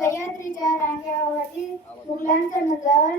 सह्याद्रीच्या रांगेवरती मुघलांचा नजर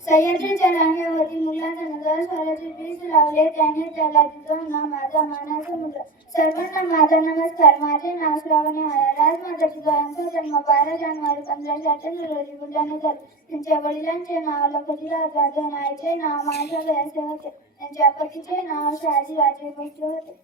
सह्याद्रीच्या रांगेवरती मुलांचा नजर स्वराचे बीज लावले त्याने त्याला जिजवला माझा मानाचा मुलगा. सर्वांना माझा नमस्कार. माझे नाव श्रावणी आहे. राजमाता जिजाऊंचा जन्म 12 जानेवारी 1598 रोजी बुलढाण्यात झाला. त्यांच्या वडिलांचे नाव लखोजीराव जाधव, आईचे नाव माळसाबाई असे होते. त्यांच्या पतीचे नाव शहाजी राजे भोसले होते.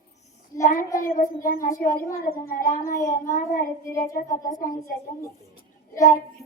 लहानपणीपासून त्यांना शिवाजी महाराजांना रामायण महाभारत वीराच्या कथा सांगितल्या. त्यांनी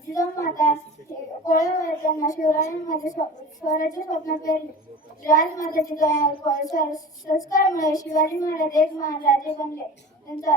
जिजाऊ माता कोळ्यावर त्यांना शिवरायांमध्ये स्वराज्य स्वप्न पेरले. राजमाता जिजाऊ संस्कारामुळे शिवाजी महाराज एक महान राजे बनले. त्यांचा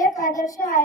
एक आदर्श आई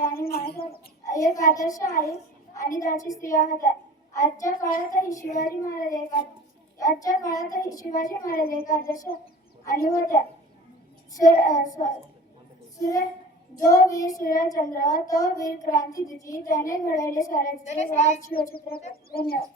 आणि त्याची स्त्रिया होत्या. आजच्या काळातही शिवाजी महाराज एक आदर्श आणि होत्या. जो वीर सूर्यचंद्र तो वीर क्रांतीज्योती त्याने घडवले स्वराज्य. शिवछत्रपती. धन्यवाद.